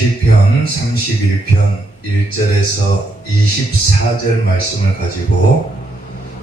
시편 31편 1절에서 24절 말씀을 가지고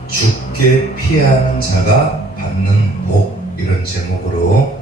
죽게 피하는 자가 받는 복, 이런 제목으로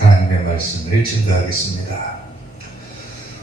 하나님의 말씀을 증거하겠습니다.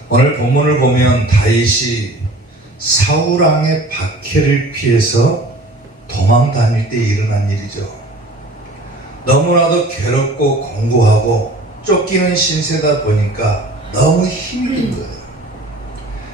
오늘 본문을 보면 다윗이 사울왕의 박해를 피해서 도망 다닐 때 일어난 일이죠. 너무나도 괴롭고 공고하고 쫓기는 신세다 보니까 너무 힘이 든 거예요.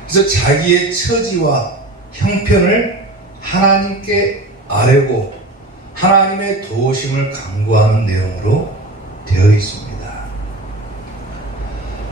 그래서 자기의 처지와 형편을 하나님께 아뢰고 하나님의 도우심을 간구하는 내용으로 되어 있습니다.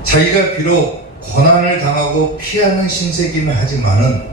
자기가 비록 고난을 당하고 피하는 신세기는 하지만은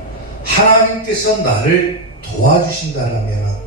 하나님께서 나를 도와주신다라면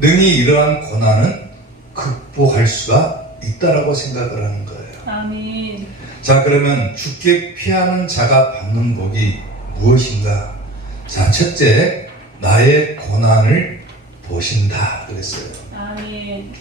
능히 이러한 고난은 극복할 수가 있다라고 생각을 하는 거예요. 아멘. 자, 그러면 죽게 피하는 자가 받는 복이 무엇인가? 자, 첫째, 나의 고난을 보신다 그랬어요. 아멘.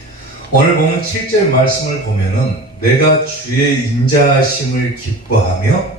오늘 보면 7절 말씀을 보면은 내가 주의 인자하심을 기뻐하며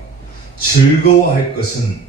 즐거워할 것은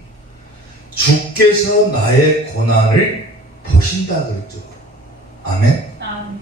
주께서 나의 고난을 보신다 그랬죠. 아멘. 아멘.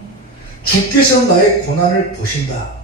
주께서 나의 고난을 보신다.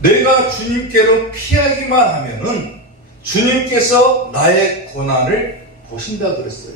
내가 주님께로 피하기만 하면은 주님께서 나의 고난을 보신다 그랬어요.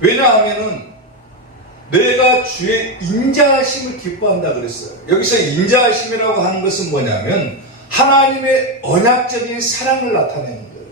왜냐하면은 내가 주의 인자하심을 기뻐한다 그랬어요. 여기서 인자하심이라고 하는 것은 뭐냐면 하나님의 언약적인 사랑을 나타내는 거예요.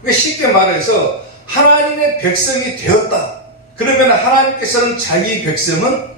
그러니까 쉽게 말해서 하나님의 백성이 되었다. 그러면 하나님께서는 자기 백성은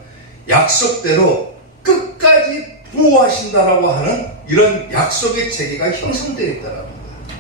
약속대로 끝까지 보호하신다라고 하는 이런 약속의 체계가 형성되어 있다는 거예요.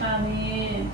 아멘.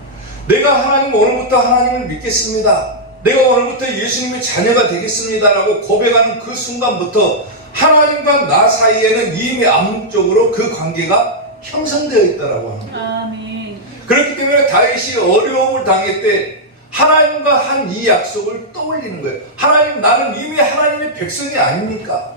내가 하나님 오늘부터 하나님을 믿겠습니다. 내가 오늘부터 예수님의 자녀가 되겠습니다라고 고백하는 그 순간부터 하나님과 나 사이에는 이미 암묵적으로 그 관계가 형성되어 있다라고 하는 거예요. 아멘. 그렇기 때문에 다윗이 어려움을 당할 때 하나님과 한 이 약속을 떠올리는 거예요. 하나님, 나는 이미 하나님의 백성이 아닙니까?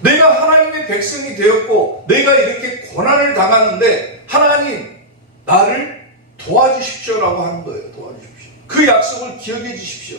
내가 하나님의 백성이 되었고 내가 이렇게 고난을 당하는데 하나님 나를 도와주십시오라고 하는 거예요. 도와주십시오. 그 약속을 기억해 주십시오.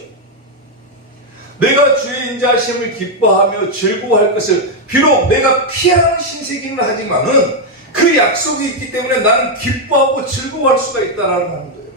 내가 주의 인자하심을 기뻐하며 즐거워할 것을 비록 내가 피하는 신세기는 하지만은 그 약속이 있기 때문에 나는 기뻐하고 즐거워할 수가 있다라는 거예요.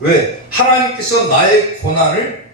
왜? 하나님께서 나의 고난을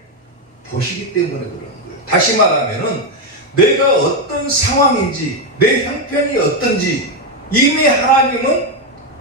보시기 때문에 그러는 거예요. 다시 말하면은 내가 어떤 상황인지 내 형편이 어떤지 이미 하나님은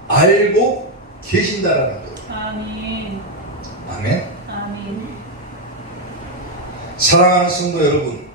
알고 계신다라는 거예요. 아멘. 아멘. 아멘. 사랑하는 성도 여러분,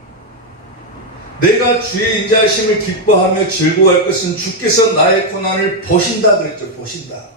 내가 주의 인자하심을 기뻐하며 즐거워할 것은 주께서 나의 고난을 보신다 그랬죠. 보신다.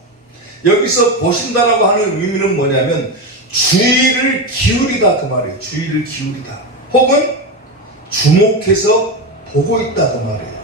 여기서 보신다라고 하는 의미는 뭐냐면 주의를 기울이다 그 말이에요. 주의를 기울이다. 혹은 주목해서 보고 있다 그 말이에요.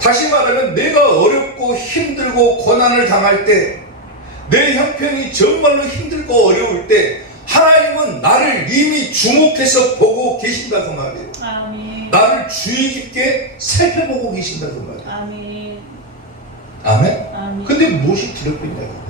다시 말하면 내가 어렵고 힘들고 고난을 당할 때 내 형편이 정말로 힘들고 어려울 때 하나님은 나를 이미 주목해서 보고 계신다 그 말이에요. 아멘. 나를 주의 깊게 살펴보고 계신다 그 말이에요. 아멘. 아멘? 아멘. 근데 무엇이 두렵겠냐고요.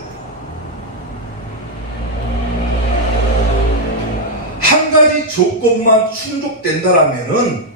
한 가지 조건만 충족된다라면은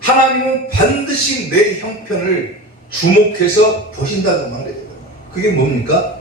하나님은 반드시 내 형편을 주목해서 보신다는 말이에요. 그게 뭡니까?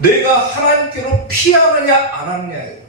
내가 하나님께로 피하느냐 안 하느냐예요.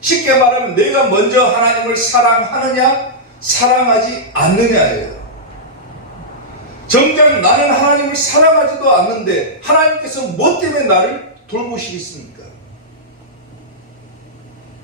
쉽게 말하면 내가 먼저 하나님을 사랑하느냐 사랑하지 않느냐예요. 정작 나는 하나님을 사랑하지도 않는데 하나님께서 뭐 때문에 나를 돌보시겠습니까?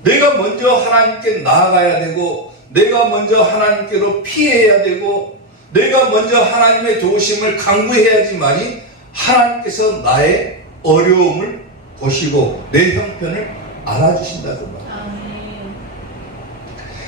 내가 먼저 하나님께 나아가야 되고 내가 먼저 하나님께로 피해야 되고 내가 먼저 하나님의 도우심을 간구해야지만이 하나님께서 나의 어려움을 보시고 내 형편을 알아주신다고 말합니다. 아멘.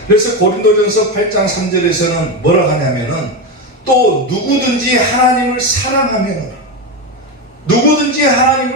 그래서 고린도전서 8장 3절에서는 뭐라고 하냐면은 또 누구든지 하나님을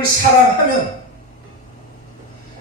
사랑하면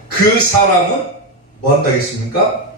그 사람은 뭐 한다겠습니까?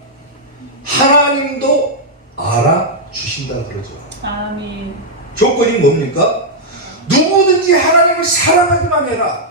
하나님도 알아주신다 그러죠. 아멘. 조건이 뭡니까? 뭐든지 하나님을 사랑하기만 해라.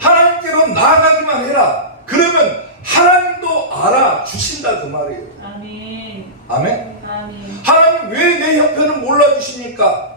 하나님께로 나아가기만 해라. 그러면 하나님도 알아주신다 그 말이에요. 아멘. 아멘? 아멘. 하나님 왜 내 형편을 몰라주십니까?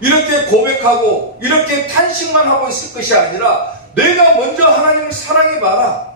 이렇게 고백하고 이렇게 탄식만 하고 있을 것이 아니라 내가 먼저 하나님을 사랑해봐라.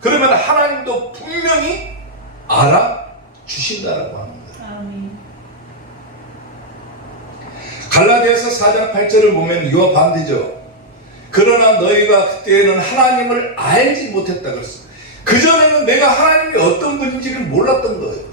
그러면 하나님도 분명히 알아주신다라고 하는 거예요. 아멘. 갈라디아서 4장 8절을 보면 이와 반대죠. 그러나 너희가 그때는 하나님을 알지 못했다 그랬어요. 그전에는 내가 하나님이 어떤 분인지를 몰랐던 거예요.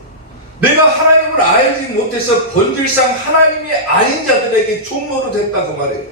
내가 하나님을 알지 못해서 본질상 하나님이 아닌 자들에게 종로로 됐다 그 말이에요.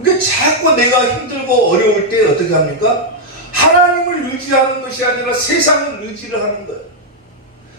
그러니까 자꾸 내가 힘들고 어려울 때 어떻게 합니까? 하나님을 의지하는 것이 아니라 세상을 의지를 하는 거예요.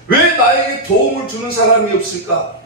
왜 나에게 도움을 주는 사람이 없을까?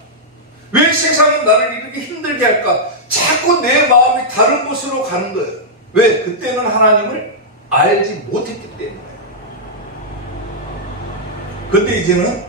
왜 세상은 나를 이렇게 힘들게 할까? 자꾸 내 마음이 다른 곳으로 가는 거예요. 왜? 그때는 하나님을 알지 못했기 때문에. 근데 이제는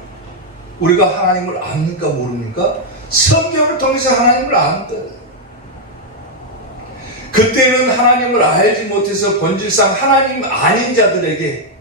우리가 하나님을 압니까 모릅니까? 성경을 통해서 하나님을 아는 거예요. 그때는 하나님을 알지 못해서 본질상 하나님 아닌 자들에게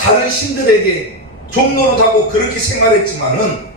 다른 신들에게 종노릇하고 그렇게 생활했지만은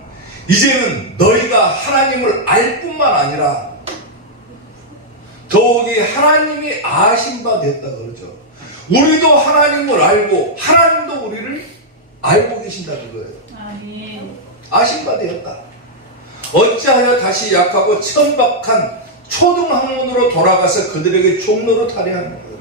이제는 너희가 하나님을 알 뿐만 아니라 더욱이 하나님이 아신 바 됐다 그러죠. 우리도 하나님을 알고 하나님도 우리를 알고 계신다는 거예요. 아멘. 아신 바 되었다. 어찌하여 다시 약하고 천박한 초등학문으로 돌아가서 그들에게 종로로 타려 하는 거예요.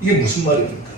이게 무슨 말입니까?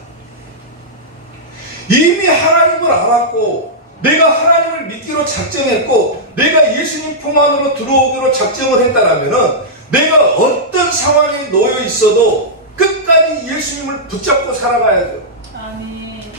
이미 하나님을 알았고 내가 하나님을 믿기로 작정했고 내가 예수님 품 안으로 들어오기로 작정을 했다라면 내가 어떤 상황에 놓여 있어도 끝까지 예수님을 붙잡고 살아가야죠. 아멘.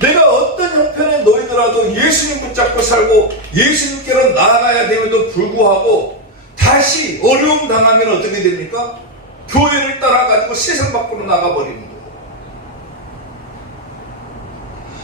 내가 어떤 형편에 놓이더라도 예수님 붙잡고 살고 예수님께로 나아가야 됨에도 불구하고 다시 어려움 당하면 어떻게 됩니까? 교회를 떠나가지고 세상 밖으로 나가버리는 거예요.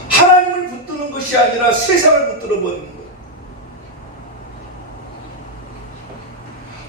하나님을 붙드는 것이 아니라 세상을 붙들어버리는 거예요.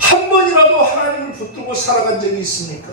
한 번이라도 하나님을 붙들고 살아간 적이 있습니까?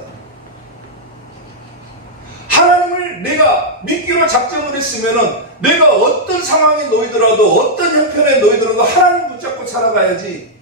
하나님을 내가 믿기로 작정을 했으면은 내가 어떤 상황에 놓이더라도 어떤 형편에 놓이더라도 하나님 붙잡고 살아가야지.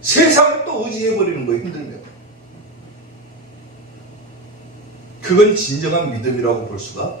세상을 또 의지해버리는 거예요. 힘들면. 그건 진정한 믿음이라고 볼 수가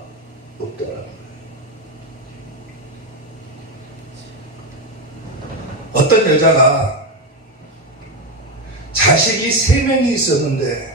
없다라는 거예요. 어떤 여자가 자식이 3명이 있었는데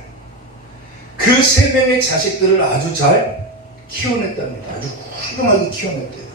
그 3명의 자식들을 아주 잘 키워냈답니다. 아주 훌륭하게 키워냈대요.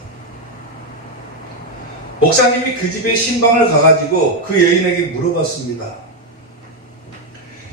목사님이 그 집에 신방을 가가지고 그 여인에게 물어봤습니다.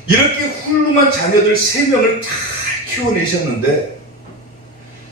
이렇게 훌륭한 자녀들 3명을 잘 키워내셨는데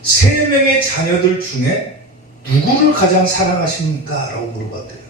3명의 자녀들 중에 누구를 가장 사랑하십니까? 라고 물어봤대요.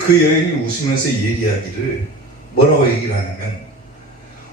그 여인이 웃으면서 얘기하기를 뭐라고 얘기를 하냐면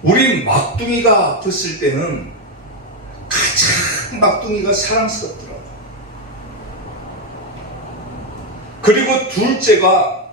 우리 막둥이가 아팠을 때는 가장 막둥이가 사랑스럽더라고. 그리고 둘째가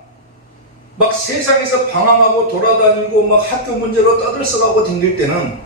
막 세상에서 방황하고 돌아다니고 막 학교 문제로 떠들썩하고 댕길 때는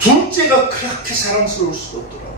둘째가 그렇게 사랑스러울 수가 없더라고.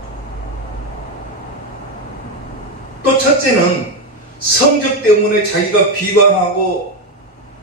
또 첫째는 성적 때문에 자기가 비관하고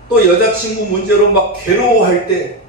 또 여자친구 문제로 막 괴로워할 때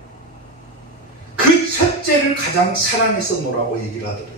그 첫째를 가장 사랑했었노라고 얘기를 하더래요.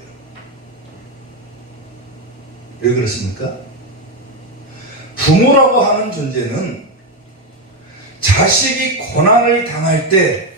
왜 그렇습니까? 부모라고 하는 존재는 자식이 고난을 당할 때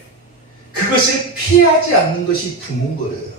그것을 피하지 않는 것이 부모인 거예요.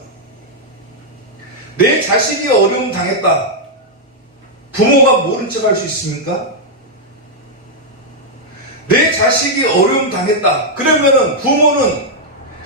내 자식이 어려움 당했다. 부모가 모른 척 할 수 있습니까? 내 자식이 어려움 당했다. 그러면은 부모는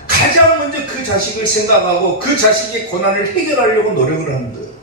가장 먼저 그 자식을 생각하고 그 자식의 고난을 해결하려고 노력을 하는 거예요.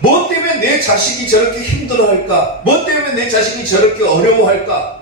뭐 때문에 내 자식이 저렇게 힘들어할까? 뭐 때문에 내 자식이 저렇게 어려워할까?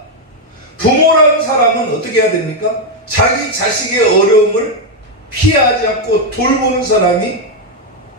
부모라는 사람은 어떻게 해야 됩니까? 자기 자식의 어려움을 피하지 않고 돌보는 사람이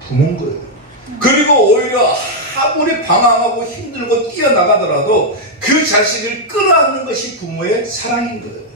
부모인 거예요. 그리고 오히려 아무리 방황하고 힘들고 뛰어나가더라도 그 자식을 끌어안는 것이 부모의 사랑인 거예요.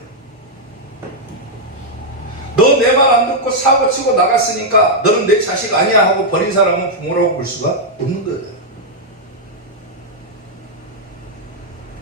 너 내 말 안 듣고 사고치고 나갔으니까 너는 내 자식 아니야 하고 버린 사람은 부모라고 볼 수가 없는 거예요.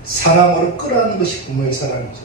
사랑으로 끌어안는 것이 부모의 사랑이죠.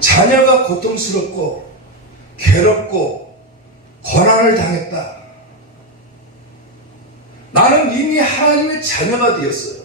자녀가 고통스럽고 괴롭고 고난을 당했다. 나는 이미 하나님의 자녀가 되었어요.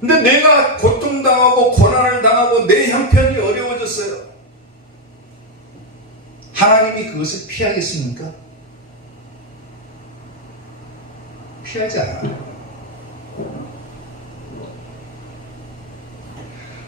근데 내가 고통당하고 고난을 당하고 내 형편이 어려워졌어요. 하나님이 그것을 피하겠습니까? 피하지 않아요.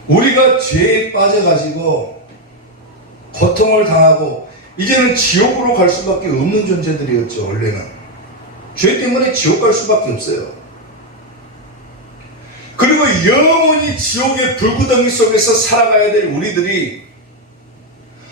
우리가 죄에 빠져가지고 고통을 당하고 이제는 지옥으로 갈 수밖에 없는 존재들이었죠. 원래는 죄 때문에 지옥 갈 수밖에 없어요. 그리고 영원히 지옥의 불구덩이 속에서 살아가야 될 우리들이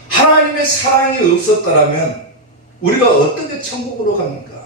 하나님의 사랑이 없었더라면 우리가 어떻게 천국으로 갑니까?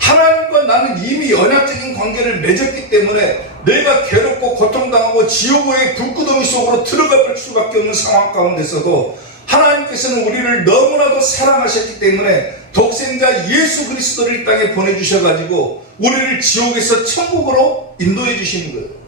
하나님과 나는 이미 언약적인 관계를 맺었기 때문에 내가 괴롭고 고통당하고 지옥의 불구덩이 속으로 들어가 볼 수밖에 없는 상황 가운데서도 하나님께서는 우리를 너무나도 사랑하셨기 때문에 독생자 예수 그리스도를 이 땅에 보내주셔가지고 우리를 지옥에서 천국으로 인도해 주시는 거예요.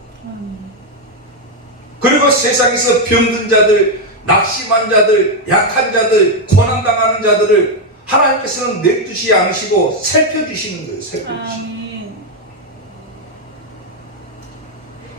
그리고 세상에서 병든 자들, 낙심한 자들, 약한 자들, 고난당하는 자들을 하나님께서는 내두시 않으시고 살펴주시는 거예요. 살펴주시는.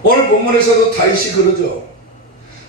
오늘 본문에서도 다윗이 그러죠.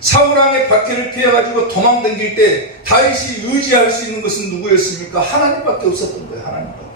사울왕의 박해를 피해가지고 도망다닐 때 다윗이 의지할 수 있는 것은 누구였습니까? 하나님밖에 없었던 거예요. 하나님밖에.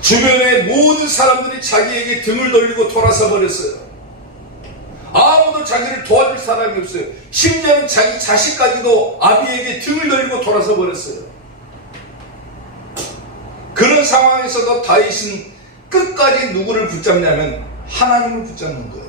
주변의 모든 사람들이 자기에게 등을 돌리고 돌아서 버렸어요. 아무도 자기를 도와줄 사람이 없어요. 심지어는 자기 자식까지도 아비에게 등을 돌리고 돌아서 버렸어요. 그런 상황에서도 다윗은 끝까지 누구를 붙잡냐면 하나님을 붙잡는 거예요.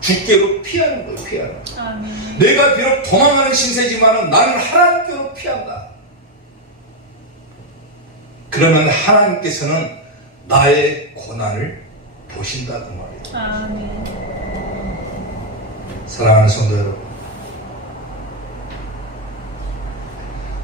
주께로 피하는 거예요. 피하는 거예요. 아멘. 내가 비록 도망가는 신세지만 나는 하나님께로 피한다. 그러면 하나님께서는 나의 고난을 보신다는 말이에요. 아멘. 사랑하는 성도 여러분,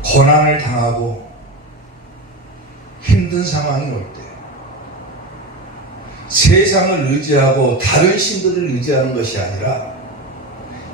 고난을 당하고 힘든 상황이 올 때 세상을 의지하고 다른 신들을 의지하는 것이 아니라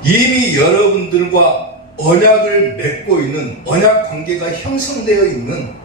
이미 여러분들과 언약을 맺고 있는 언약 관계가 형성되어 있는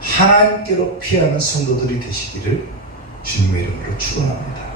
하나님께로 피하는 성도들이 되시기를 주님의 이름으로 축원합니다.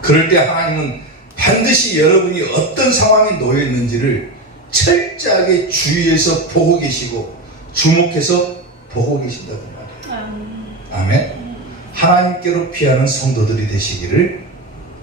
그럴 때 하나님은 반드시 여러분이 어떤 상황에 놓여 있는지를 철저하게 주위에서 보고 계시고 주목해서 보고 계신다는 말이에요. 아멘. 하나님께로 피하는 성도들이 되시기를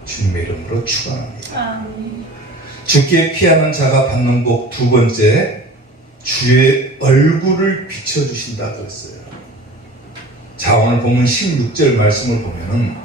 주님의 이름으로 축원합니다. 주께 피하는 자가 받는 복 두 번째, 주의 얼굴을 비춰주신다 그랬어요. 자, 오늘 보면 16절 말씀을 보면은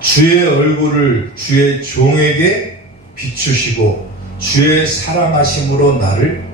주의 얼굴을 주의 종에게 비추시고 주의 사랑하심으로 나를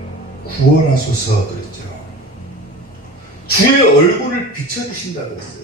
구원하소서 그랬죠. 주의 얼굴을 비춰주신다 그랬어요.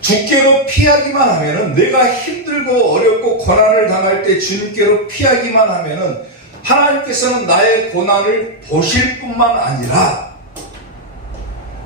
주께로 피하기만 하면은 내가 힘들고 어렵고 고난을 당할 때 주님께로 피하기만 하면은 하나님께서는 나의 고난을 보실 뿐만 아니라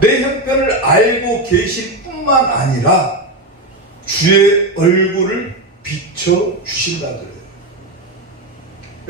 내 형편을 알고 계실 뿐만 아니라 주의 얼굴을 비춰주신다 그래요.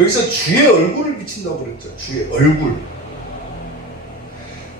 여기서 주의 얼굴을 비친다고 그랬죠. 주의 얼굴.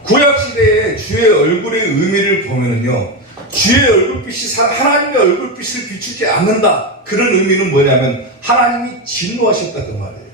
구약시대에 주의 얼굴의 의미를 보면은요, 주의 얼굴빛이 하나님의 얼굴빛을 비추지 않는다. 그런 의미는 뭐냐면 하나님이 진노하셨다 그 말이에요.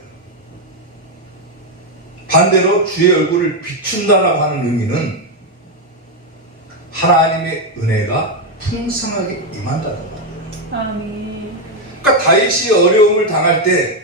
반대로 주의 얼굴을 비춘다라고 하는 의미는 하나님의 은혜가 풍성하게 임한다는 거예요. 그러니까 다윗이 어려움을 당할 때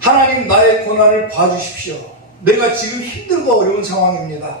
하나님 나의 고난을 봐주십시오. 내가 지금 힘들고 어려운 상황입니다.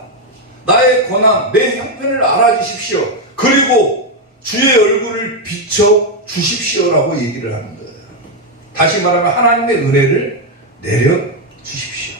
나의 고난, 내 형편을 알아주십시오. 그리고 주의 얼굴을 비춰주십시오라고 얘기를 하는 거예요. 다시 말하면 하나님의 은혜를 내려주십시오.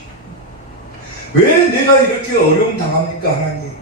왜 내가 이렇게 어려움 당합니까, 하나님?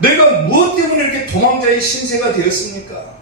내가 무엇 때문에 이렇게 도망자의 신세가 되었습니까?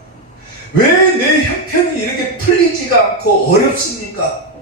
왜 내 형편이 이렇게 풀리지가 않고 어렵습니까?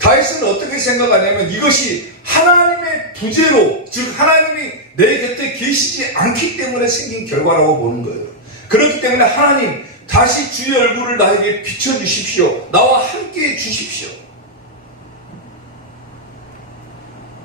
다윗은 어떻게 생각하냐면 이것이 하나님의 부재로, 즉 하나님이 내 곁에 계시지 않기 때문에 생긴 결과라고 보는 거예요. 그렇기 때문에 하나님, 다시 주의 얼굴을 나에게 비춰주십시오. 나와 함께 해주십시오.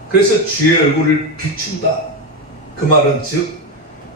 그래서 주의 얼굴을 비춘다. 그 말은 즉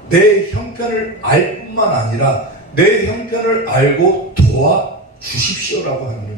내 형편을 알 뿐만 아니라 내 형편을 알고 도와주십시오라고 하는 거예요.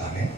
아멘.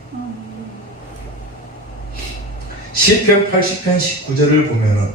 시편 80편 19절을 보면은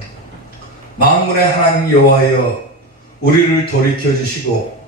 만군의 하나님 여호와여 우리를 돌이켜 주시고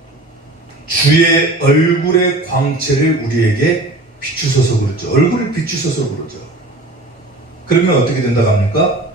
주의 얼굴의 광채를 우리에게 비추소서 그러죠. 얼굴을 비추소서 그러죠. 그러면 어떻게 된다고 합니까?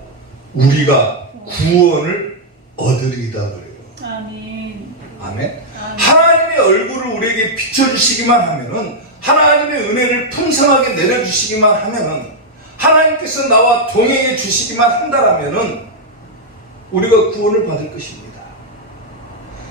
우리가 구원을 얻으리다 그래요. 아멘. 아멘. 하나님의 얼굴을 우리에게 비춰주시기만 하면은, 하나님의 은혜를 풍성하게 내려주시기만 하면은, 하나님께서 나와 동행해 주시기만 한다라면은 우리가 구원을 받을 것입니다.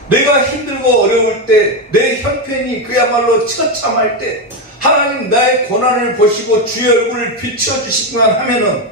내가 힘들고 어려울 때, 내 형편이 그야말로 처참할 때 하나님 나의 고난을 보시고 주의 얼굴을 비춰주시기만 하면은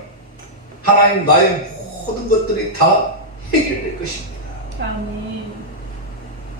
하나님 나의 모든 것들이 다 해결될 것입니다. 아멘.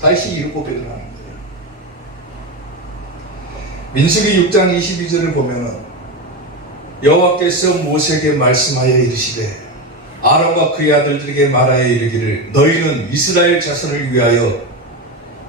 다시 이렇게 고백을 하는 거예요. 민수기 6장 22절을 보면은 여호와께서 모세에게 말씀하여 이르시되 아론과 그의 아들들에게 말하여 이르기를 너희는 이스라엘 자손을 위하여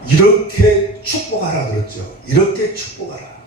이렇게 축복하라 그랬죠. 이렇게 축복하라.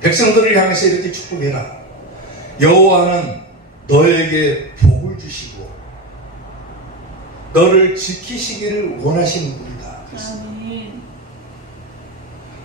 백성들을 향해서 이렇게 축복해라. 여호와는 너에게 복을 주시고 너를 지키시기를 원하시는 분이다. 아멘.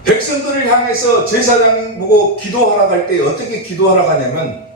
백성들을 향해서 제사장이 보고 기도하러 갈 때 어떻게 기도하러 가냐면,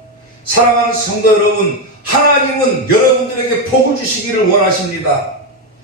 사랑하는 성도 여러분, 하나님은 여러분들에게 복을 주시기를 원하십니다.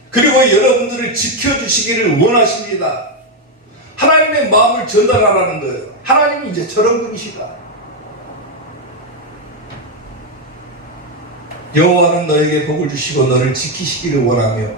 그리고 여러분들을 지켜주시기를 원하십니다. 하나님의 마음을 전달하라는 거예요. 하나님이 이제 저런 분이시다. 여호와는 너에게 복을 주시고 너를 지키시기를 원하며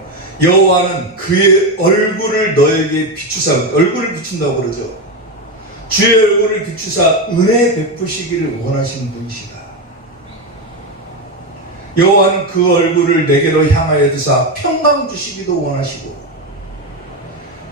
여호와는 그의 얼굴을 너에게 비추사, 얼굴을 비춘다고 그러죠. 주의 얼굴을 비추사 은혜 베푸시기를 원하시는 분이시다. 여호와는 그 얼굴을 내게로 향하여 드사 평강 주시기도 원하시고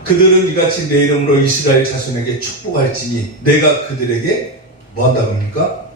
그들은 이같이 내 이름으로 이스라엘 자손에게 축복할지니 내가 그들에게 뭐 한다고 합니까?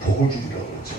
복을 주리라고 그러죠.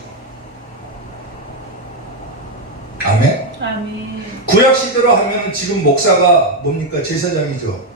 아멘. 아멘. 구약 시대로 하면 지금 목사가 뭡니까? 제사장이죠.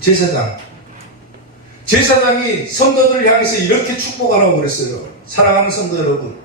제사장. 제사장이 성도들을 향해서 이렇게 축복하라고 그랬어요. 사랑하는 성도 여러분,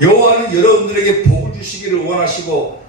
여호와는 여러분들에게 복을 주시기를 원하시고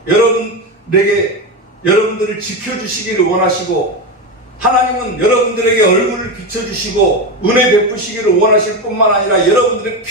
여러분들을 지켜주시기를 원하시고 하나님은 여러분들에게 얼굴을 비춰주시고 은혜 베푸시기를 원하실 뿐만 아니라 여러분들의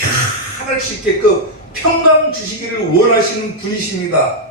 편할 수 있게끔 평강 주시기를 원하시는 분이십니다.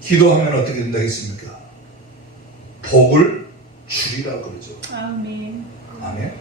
기도하면 어떻게 된다겠습니까? 복을 주리라고 그러죠. 아멘. 아멘.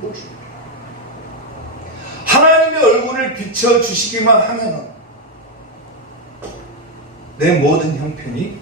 복을 주리라. 하나님의 얼굴을 비춰주시기만 하면 내 모든 형편이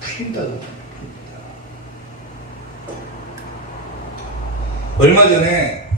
풀린다고 합니다. 얼마 전에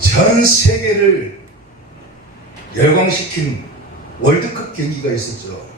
전 세계를 열광시킨 월드컵 경기가 있었죠.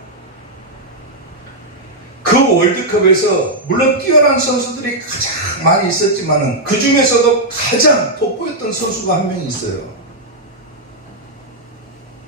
그 월드컵에서 물론 뛰어난 선수들이 가장 많이 있었지만 그 중에서도 가장 돋보였던 선수가 한 명이 있어요.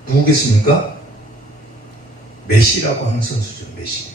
누구겠습니까? 메시라고 하는 선수죠. 메시.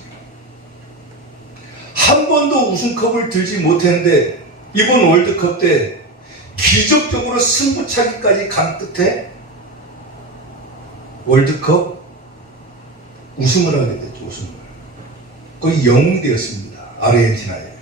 한 번도 우승컵을 들지 못했는데 이번 월드컵 때 기적적으로 승부차기까지 간 끝에 월드컵 우승을 하게 됐죠. 우승을. 거의 영웅이 되었습니다. 아르헨티나에.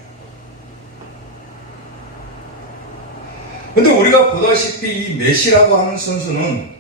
근데 우리가 보다시피 이 메시라고 하는 선수는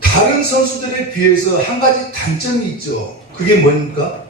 다른 선수들에 비해서 한 가지 단점이 있죠. 그게 뭡니까?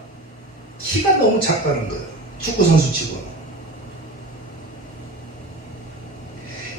키가 너무 작다는 거예요. 축구선수 치고는.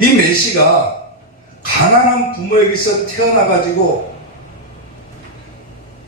이 메시가 가난한 부모에게서 태어나가지고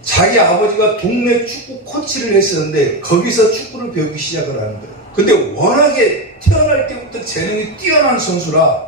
자기 아버지가 동네 축구 코치를 했었는데 거기서 축구를 배우기 시작을 하는 거예요. 근데 워낙에 태어날 때부터 재능이 뛰어난 선수라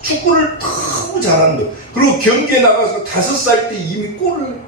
축구를 너무 잘하는 거예요. 그리고 경기에 나가서 5살 때 이미 골을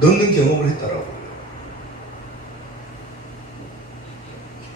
넣는 경험을 했더라고요.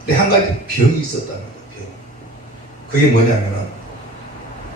근데 한 가지 병이 있었다는 거예요. 병. 그게 뭐냐면은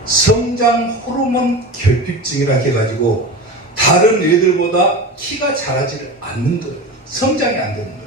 성장 호르몬 결핍증이라 해가지고 다른 애들보다 키가 자라지를 않는 거예요. 성장이 안 되는 거예요.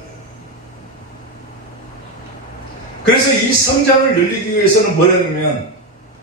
그래서 이 성장을 늘리기 위해서는 뭐냐면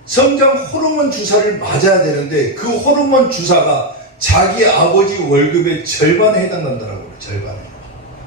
성장 호르몬 주사를 맞아야 되는데 그 호르몬 주사가 자기 아버지 월급의 절반에 해당한다라고요. 절반에.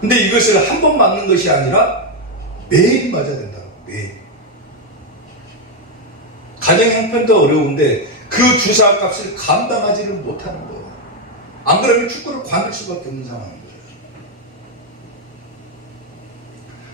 근데 이것을 한 번 맞는 것이 아니라 매일 맞아야 된다고. 매일. 가정 형편도 어려운데 그 주사 값을 감당하지를 못하는 거예요. 안 그러면 축구를 관둘 수밖에 없는 상황인 거예요.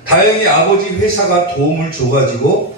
다행히 아버지 회사가 도움을 줘가지고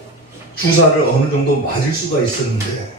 주사를 어느 정도 맞을 수가 있었는데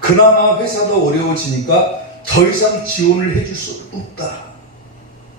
그나마 회사도 어려워지니까 더 이상 지원을 해줄 수 없다.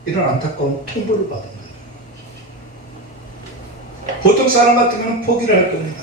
이런 안타까운 통보를 받은 거예요. 보통 사람 같으면 포기를 할 겁니다.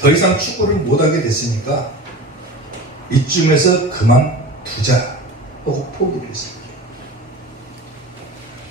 더 이상 축구를 못하게 됐으니까 이쯤에서 그만두자 하고 포기를 했습니다.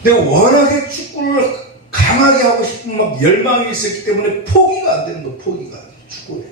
근데 워낙에 축구를 강하게 하고 싶은 막 열망이 있었기 때문에 포기가 안 되는 거, 포기가. 축구에.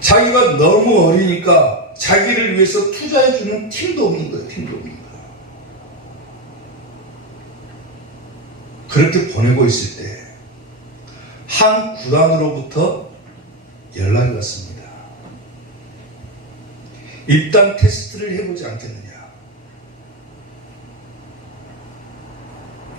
자기가 너무 어리니까 자기를 위해서 투자해주는 팀도 없는 거예요, 팀도 없는 거예요. 그렇게 보내고 있을 때, 한 구단으로부터 연락이 왔습니다. 입단 테스트를 해보지 않겠느냐.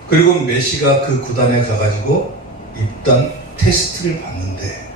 그리고 메시가 그 구단에 가가지고 입단 테스트를 받는데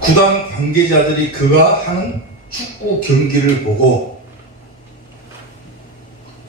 구단 관계자들이 그가 하는 축구 경기를 보고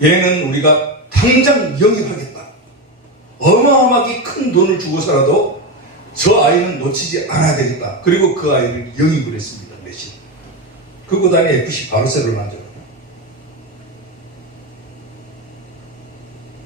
얘는 우리가 당장 영입하겠다. 어마어마하게 큰 돈을 주고서라도 저 아이는 놓치지 않아야 되겠다. 그리고 그 아이를 영입을 했습니다. 메시. 그 구단이 FC 바르셀로나죠.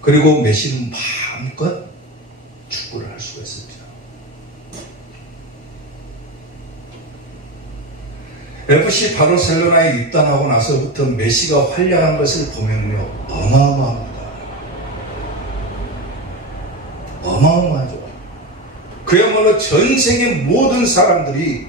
그리고 메시는 마음껏 축구를 할 수가 있습니다. FC 바르셀로나에 입단하고 나서부터 메시가 활약한 것을 보면요, 어마어마합니다. 어마어마하죠. 그야말로 전 세계 모든 사람들이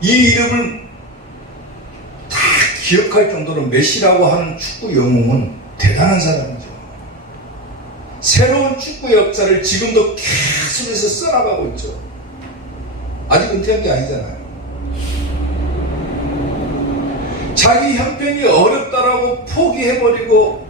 이 이름을 다 기억할 정도로 메시라고 하는 축구 영웅은 대단한 사람이죠. 새로운 축구 역사를 지금도 계속해서 써나가고 있죠. 아직 은퇴한 게 아니잖아요. 자기 형편이 어렵다라고 포기해버리고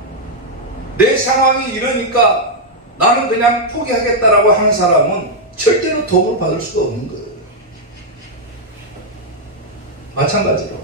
내 상황이 이러니까 나는 그냥 포기하겠다라고 하는 사람은 절대로 도움을 받을 수가 없는 거예요. 마찬가지로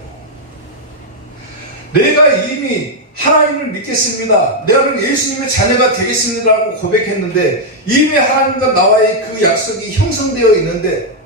내가 이미 하나님을 믿겠습니다. 내가 예수님의 자녀가 되겠습니다라고 고백했는데 이미 하나님과 나와의 그 약속이 형성되어 있는데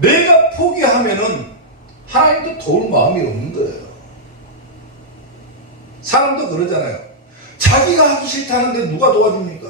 내가 포기하면은 하나님도 도울 마음이 없는 거예요. 사람도 그러잖아요. 자기가 하기 싫다는데 누가 도와줍니까?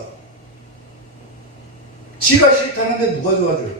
지가 싫다는데 누가 도와줘요?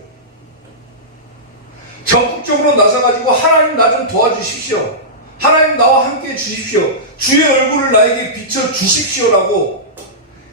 적극적으로 나서가지고 하나님 나 좀 도와주십시오. 하나님 나와 함께 해주십시오. 주의 얼굴을 나에게 비춰주십시오라고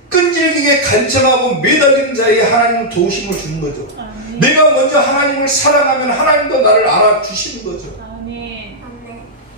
끈질기게 간청하고 매달리는 자에게 하나님은 도우심을 주는 거죠. 아멘. 내가 먼저 하나님을 사랑하면 하나님도 나를 알아주시는 거죠. 아멘.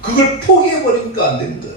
그걸 포기해버리니까 안 됩니다.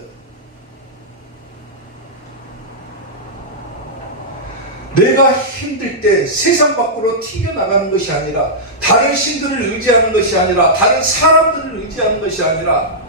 내가 힘들 때 세상 밖으로 튀겨나가는 것이 아니라 다른 신들을 의지하는 것이 아니라 다른 사람들을 의지하는 것이 아니라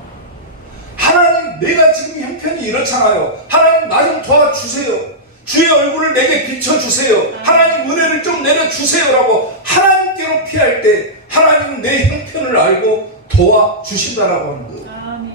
하나님 내가 지금 형편이 이렇잖아요. 하나님 나 좀 도와주세요. 주의 얼굴을 내게 비춰주세요. 하나님 은혜를 좀 내려주세요라고 하나님께로 피할 때 하나님은 내 형편을 알고 도와주신다라고 하는 거예요. 아멘.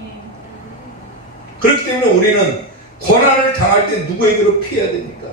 그렇기 때문에 우리는 고난을 당할 때 누구에게로 피해야 됩니까?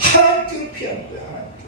하나님께로 피하는 거예요. 하나님께.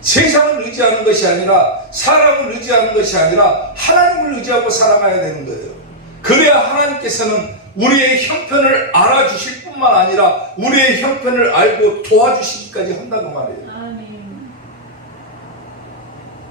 세상을 의지하는 것이 아니라, 사람을 의지하는 것이 아니라 하나님을 의지하고 살아가야 되는 거예요. 그래야 하나님께서는 우리의 형편을 알아주실 뿐만 아니라 우리의 형편을 알고 도와주시기까지 한다고 말해요. 아멘.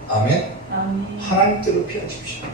아멘. 아멘. 하나님께로 피하십시오.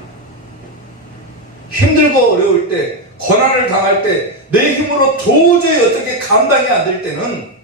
힘들고 어려울 때, 고난을 당할 때, 내 힘으로 도저히 어떻게 감당이 안 될 때는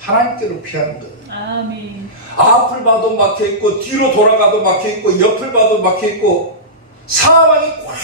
하나님께로 피하는 거예요. 아멘. 앞을 봐도 막혀있고, 뒤로 돌아가도 막혀있고, 옆을 봐도 막혀있고, 상황이 꽉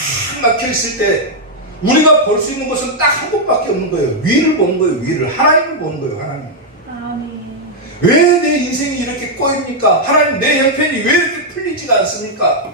막혀있을 때 우리가 볼 수 있는 것은 딱 한 곳밖에 없는 거예요. 위를 보는 거예요. 위를. 하나님을 보는 거예요. 하나님. 아멘. 왜 내 인생이 이렇게 꼬입니까? 하나님, 내 형편이 왜 이렇게 풀리지가 않습니까?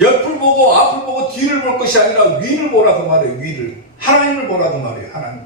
옆을 보고 앞을 보고 뒤를 볼 것이 아니라 위를 보라고 말해요. 위를. 하나님을 보라고 말해요. 하나님.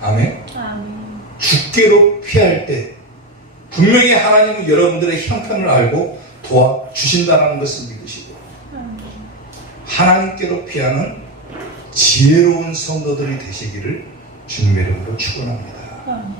아멘. 아멘. 죽게로 피할 때 분명히 하나님은 여러분들의 형편을 알고 도와주신다는 것을 믿으시고, 아멘. 하나님께로 피하는 지혜로운 성도들이 되시기를 주님의 이름으로 축원합니다. 아멘.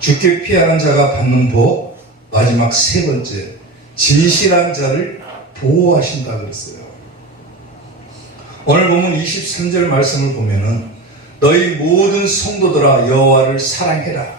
죽게 피하는 자가 받는 복, 마지막 세 번째, 진실한 자를 보호하신다 그랬어요. 오늘 보면 23절 말씀을 보면은 너희 모든 성도들아 여호와를 사랑해라.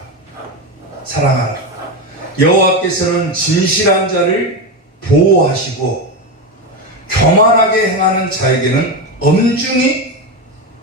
사랑하라. 여호와께서는 진실한 자를 보호하시고 교만하게 행하는 자에게는 엄중히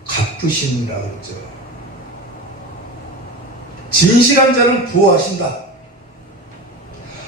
갚으시느니라 그러죠. 진실한 자는 보호하신다.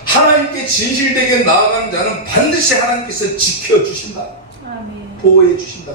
하나님께 진실되게 나아가는 자는 반드시 하나님께서 지켜주신다. 아멘. 보호해 주신다.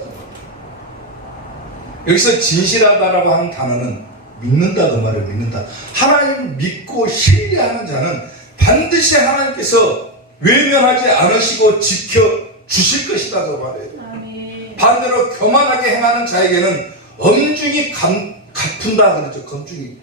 여기서 진실하다라고 하는 단어는 믿는다 그 말이에요. 믿는다. 하나님을 믿고 신뢰하는 자는 반드시 하나님께서 외면하지 않으시고 지켜주실 것이다 그 말이에요. 아멘. 반대로 교만하게 행하는 자에게는 엄중히 갚는다 그러죠.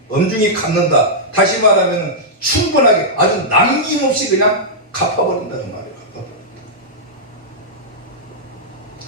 엄중히 갚는다. 다시 말하면 충분하게 아주 남김없이 그냥 갚아버린다는 말이에요. 갚아버린다.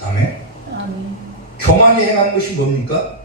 아멘. 아멘. 교만히 행하는 것이 뭡니까?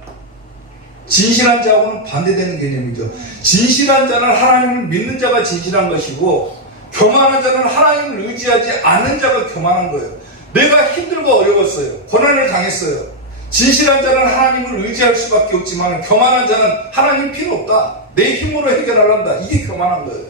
진실한 자하고는 반대되는 개념이죠. 진실한 자는 하나님을 믿는 자가 진실한 것이고, 교만한 자는 하나님을 의지하지 않는 자가 교만한 거예요. 내가 힘들고 어려웠어요. 고난을 당했어요. 진실한 자는 하나님을 의지할 수밖에 없지만, 교만한 자는 하나님 필요 없다. 내 힘으로 해결하란다. 이게 교만한 거예요.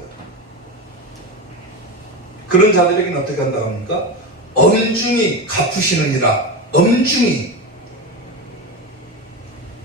그런 자들에게는 어떻게 한다고 합니까? 엄중히 갚으시느니라. 엄중히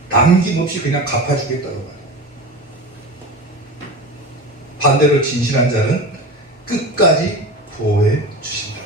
남김없이 그냥 갚아주겠다고 말해요. 반대로 진실한 자는 끝까지 보호해 주신다.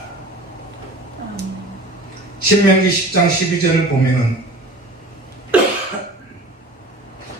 신명기 10장 12절을 보면은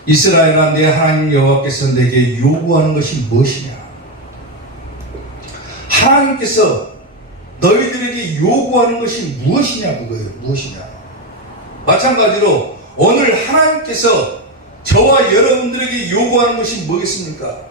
이스라엘아 내 하나님 여호와께서 내게 요구하는 것이 무엇이냐? 하나님께서 너희들에게 요구하는 것이 무엇이냐 그거예요. 무엇이냐? 마찬가지로 오늘 하나님께서 저와 여러분들에게 요구하는 것이 뭐겠습니까?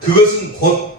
그것은 곧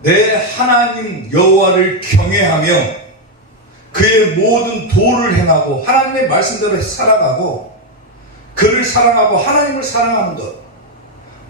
내 하나님 여호와를 경외하며 그의 모든 도를 행하고 하나님의 말씀대로 살아가고 그를 사랑하고 하나님을 사랑하는 것,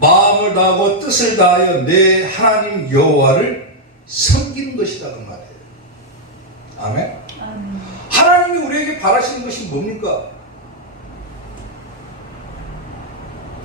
마음을 다하고 뜻을 다하여 내 하나님 여호와를 섬기는 것이다 그 말이에요. 아멘. 아멘. 하나님이 우리에게 바라시는 것이 뭡니까?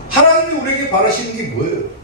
하나님이 우리에게 바라시는 게 뭐예요?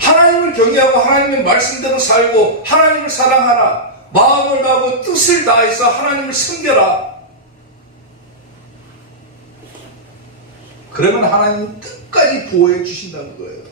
하나님을 경외하고 하나님의 말씀대로 살고 하나님을 사랑하라. 마음을 다하고 뜻을 다해서 하나님을 섬겨라. 그러면 하나님은 끝까지 보호해 주신다는 거예요.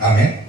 아멘.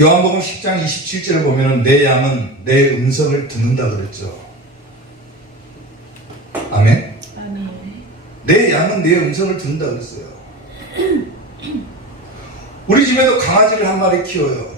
요한복음 10장 27절을 보면 내 양은 내 음성을 듣는다 그랬죠. 아멘. 아멘. 내 양은 내 음성을 듣는다 그랬어요. 우리 집에도 강아지를 한 마리 키워요.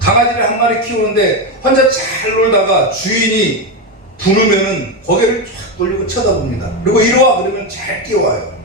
강아지를 한 마리 키우는데 혼자 잘 놀다가 주인이 부르면은 고개를 쫙 돌리고 쳐다봅니다. 그리고 이리 와 그러면 잘 뛰어와요.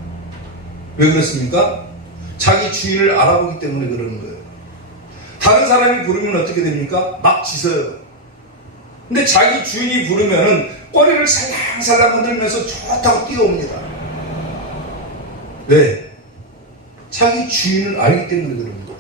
왜 그렇습니까? 자기 주인을 알아보기 때문에 그러는 거예요. 다른 사람이 부르면 어떻게 됩니까? 막 짖어요. 근데 자기 주인이 부르면은 꼬리를 살랑살랑 흔들면서 좋다고 뛰어옵니다. 왜? 자기 주인을 알기 때문에 그러는 거예요.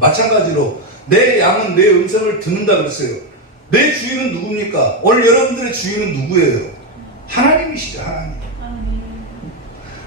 마찬가지로 내 양은 내 음성을 듣는다 그랬어요. 내 주인은 누굽니까? 오늘 여러분들의 주인은 누구예요? 하나님이시죠. 하나님.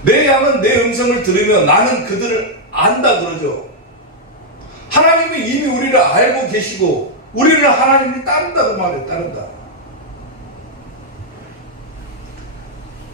내 양은 내 음성을 들으며 나는 그들을 안다 그러죠. 하나님이 이미 우리를 알고 계시고 우리는 하나님을 따른다고 말해요. 따른다.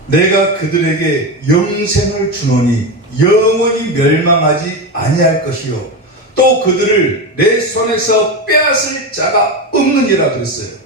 내가 그들에게 영생을 주노니 영원히 멸망하지 아니할 것이요 또 그들을 내 손에서 빼앗을 자가 없느니라 그랬어요.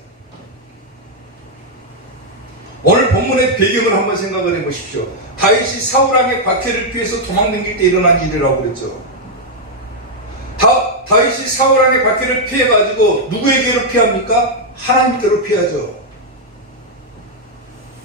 오늘 본문의 배경을 한번 생각을 해보십시오. 다윗이 사울왕의 박해를 피해서 도망다닐 때 일어난 일이라고 그랬죠. 다윗이 사울왕의 박해를 피해가지고 누구에게로 피합니까? 하나님께로 피하죠.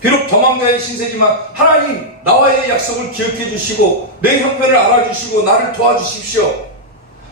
비록 도망자의 신세지만 하나님 나와의 약속을 기억해 주시고 내 형편을 알아주시고 나를 도와주십시오.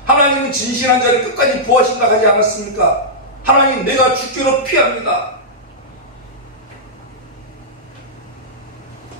하나님은 진실한 자를 끝까지 구하신다 하지 않았습니까? 하나님 내가 죽기로 피합니다.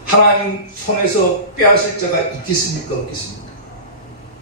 하나님 손에서 빼앗을 자가 있겠습니까? 없겠습니까?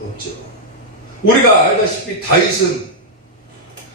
없죠. 우리가 알다시피 다윗은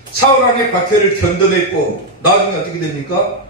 사울왕의 박해를 견뎌냈고 나중에 어떻게 됩니까?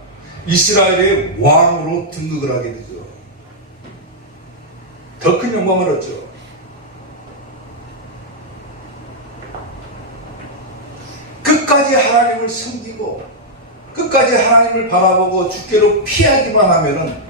이스라엘의 왕으로 등극을 하게 되죠. 더 큰 영광을 얻죠. 끝까지 하나님을 섬기고 끝까지 하나님을 바라보고 주께로 피하기만 하면은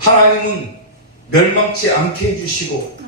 하나님은 멸망치 않게 해주시고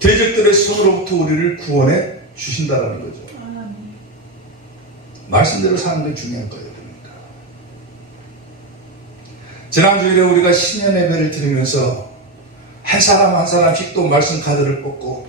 대적들의 손으로부터 우리를 구원해 주신다는 거죠. 말씀대로 사는 게 중요한 거예요. 그러니까. 지난주일에 우리가 신년 예배를 드리면서 한 사람 한 사람씩 또 말씀 카드를 뽑고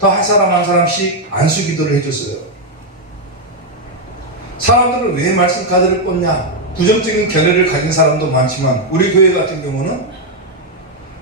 또 한 사람 한 사람씩 안수 기도를 해줬어요. 사람들은 왜 말씀 카드를 뽑냐? 부정적인 견해를 가진 사람도 많지만 우리 교회 같은 경우는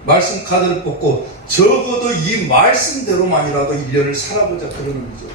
말씀 카드를 뽑고 적어도 이 말씀대로만이라도 1년을 살아보자 그러는 거죠.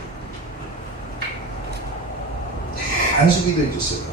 안수기도 해줬어요.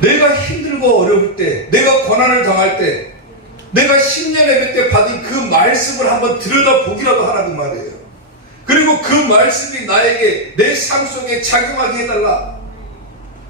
내가 힘들고 어려울 때, 내가 고난을 당할 때, 내가 10년 예배 때 받은 그 말씀을 한번 들여다보기라도 하라는 말이에요. 그리고 그 말씀이 나에게 내 삶 속에 작용하게 해달라.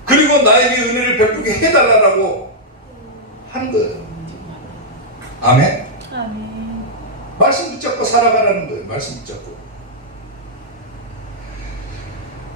그리고 나에게 은혜를 베푸게 해달라고 하는 거예요. 아멘? 아멘. 말씀 붙잡고 살아가라는 거예요. 말씀 붙잡고.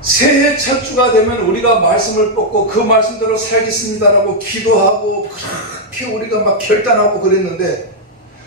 새해 첫 주가 되면 우리가 말씀을 뽑고 그 말씀대로 살겠습니다라고 기도하고 그렇게 우리가 막 결단하고 그랬는데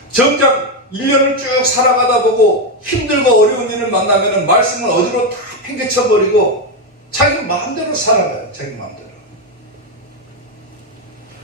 정작 1년을 쭉 살아가다 보고 힘들고 어려운 일을 만나면 말씀을 어디로 다 팽개쳐버리고 자기 마음대로 살아가요. 자기 마음대로.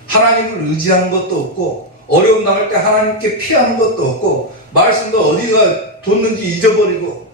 하나님을 의지하는 것도 없고 어려움 당할 때 하나님께 피하는 것도 없고 말씀도 어디가 뒀는지 잊어버리고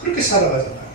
그렇게 살아가잖아요.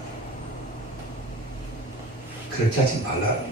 그렇게 하지 말라는 거예요.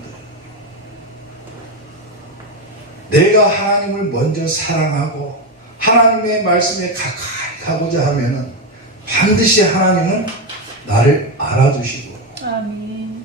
내가 하나님을 먼저 사랑하고 하나님의 말씀에 가까이 가고자 하면은 반드시 하나님은 나를 알아주시고 아멘.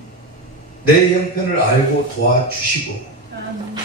내 형편을 알고 도와주시고 아멘.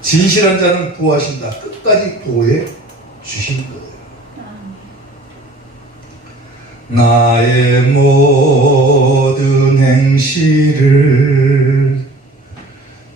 진실한 자는 보호하신다. 끝까지 보호해 주신 거예요. 나의 모든 행실을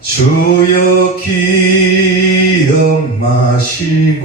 주여 기억 마시고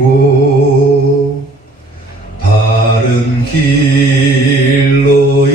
바른 길로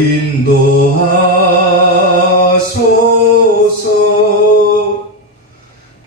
인도하소서.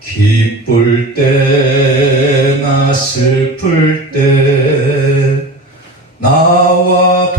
기쁠 때나 슬플 때 나와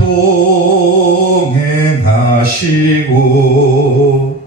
동행하시고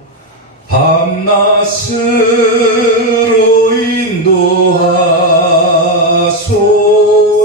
밤낮으로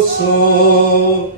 인도하소서.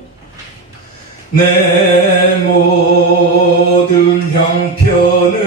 내 모든 형편을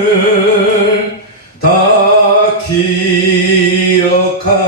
다 기억하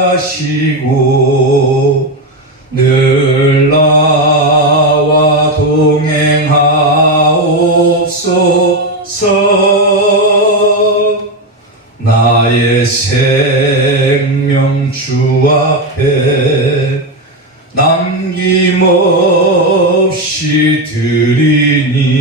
행하옵소서. 나의 생명 주 앞에 남김없이 드리니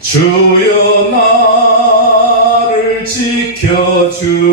주여 나를 지켜주소서.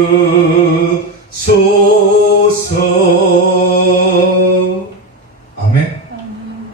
아멘. 아멘.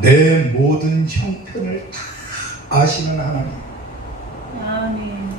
내 모든 형편을 다 아시는 하나님, 아멘.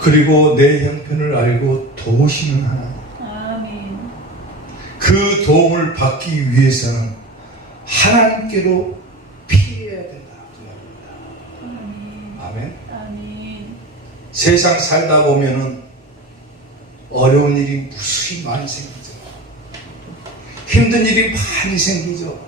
그리고 내 형편을 알고 도우시는 하나님, 아멘. 그 도움을 받기 위해서는 하나님께로 피해야 된다. 아멘. 아멘. 아멘. 세상 살다 보면은 어려운 일이 무수히 많이 생기죠. 힘든 일이 많이 생기죠.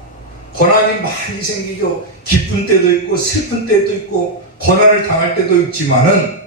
고난이 많이 생기죠. 기쁜 때도 있고 슬픈 때도 있고 고난을 당할 때도 있지만은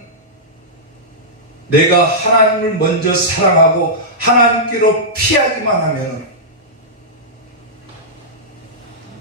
내가 하나님을 먼저 사랑하고 하나님께로 피하기만 하면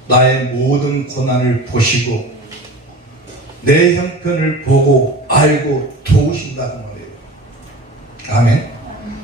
나의 모든 고난을 보시고 내 형편을 보고 알고 도우신다는 말이에요. 아멘.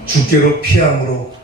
주께로 피함으로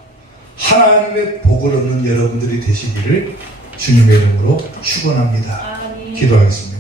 하나님의 복을 얻는 여러분들이 되시기를 주님의 이름으로 축원합니다. 아멘. 기도하겠습니다.